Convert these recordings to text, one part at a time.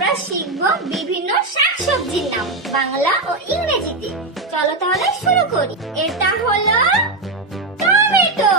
আমরা শিখব বিভিন্ন শাকসবজির নাম বাংলা ও ইংরেজিতে। চলো তাহলে শুরু করি। এটা হলো টমেটো।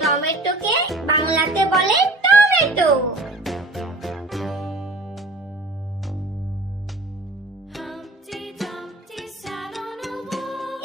টমেটোকে বাংলাতে বলে টমেটো।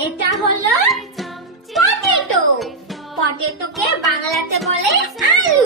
এটা হলো পটেটো। পটেটোকে বাংলাতে বলে আলু।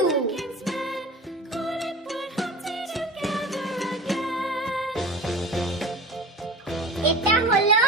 এটা হলো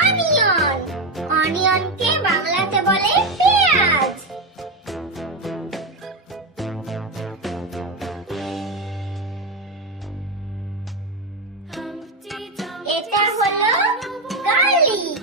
অনিয়ন। অনিয়নকে বাংলাতে বলে পেঁয়াজ। এটা হলো গার্লিক।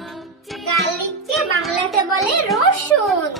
গার্লিককে বাংলাতে বলে রসুন।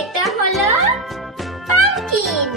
এটা হলো পামকিন।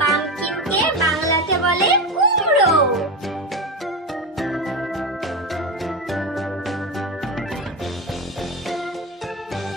পামকিনকে বাংলাতে বলে কুমড়ো।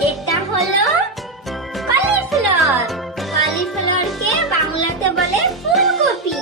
এটা হলো কলিফ্লাওয়ার। কলিফ্লাওয়ারকে বাংলাতে বলে ফুলকপি।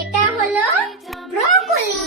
এটা হলো ব্রকলি।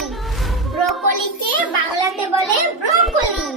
ব্রকলিকে বাংলাতে বলে ব্রকলি।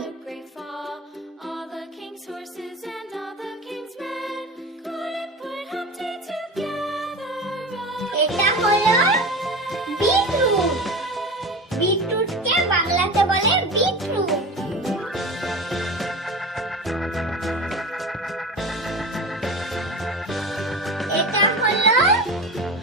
এটা হলো বিটরুট। বিটরুটকে বাংলাতে বলে বিটরুট। এটা হলো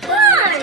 কর্ন।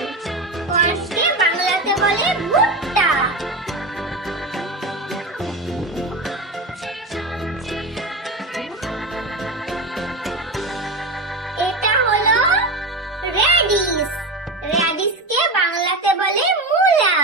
কর্নকে বাংলাতে বলে ভুট্টা। এটা হলো রেডিশ। রেডিশকে বাংলাতে বলে মূলা।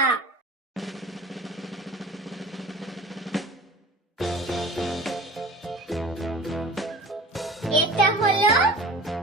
এটা হলো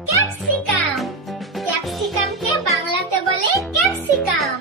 ক্যাপসিকাম। ক্যাপসিকামকে বাংলাতে বলে ক্যাপসিকাম।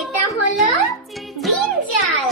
এটা হলো ব্রিঞ্জাল।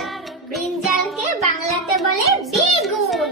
ব্রিঞ্জালকে বাংলাতে বলে বেগুন।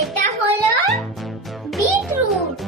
এটা হলো বিটরুট।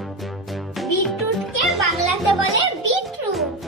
বিটরুটকে বাংলাতে বলে বিটরুট।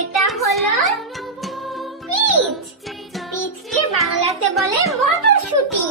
এটা হলো পিচ। পিচকে বাংলাতে বলে মটরশুঁটি।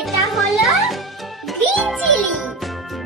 এটা হলো গ্রিন চিলি।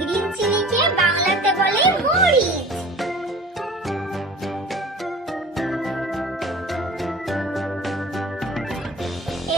গ্রিন চিলিকে বাংলাতে বলে মরিচ।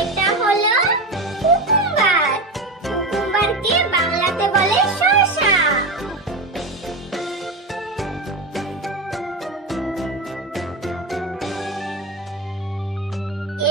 এটা হলো কুকুম্বার। কুকুম্বারকে বাংলাতে বলে শসা।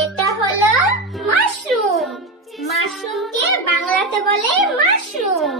এটা হলো মাশরুম। মাশরুমকে বাংলাতে বলে মাশরুম।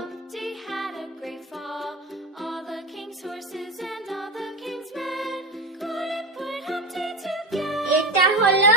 এটা হলো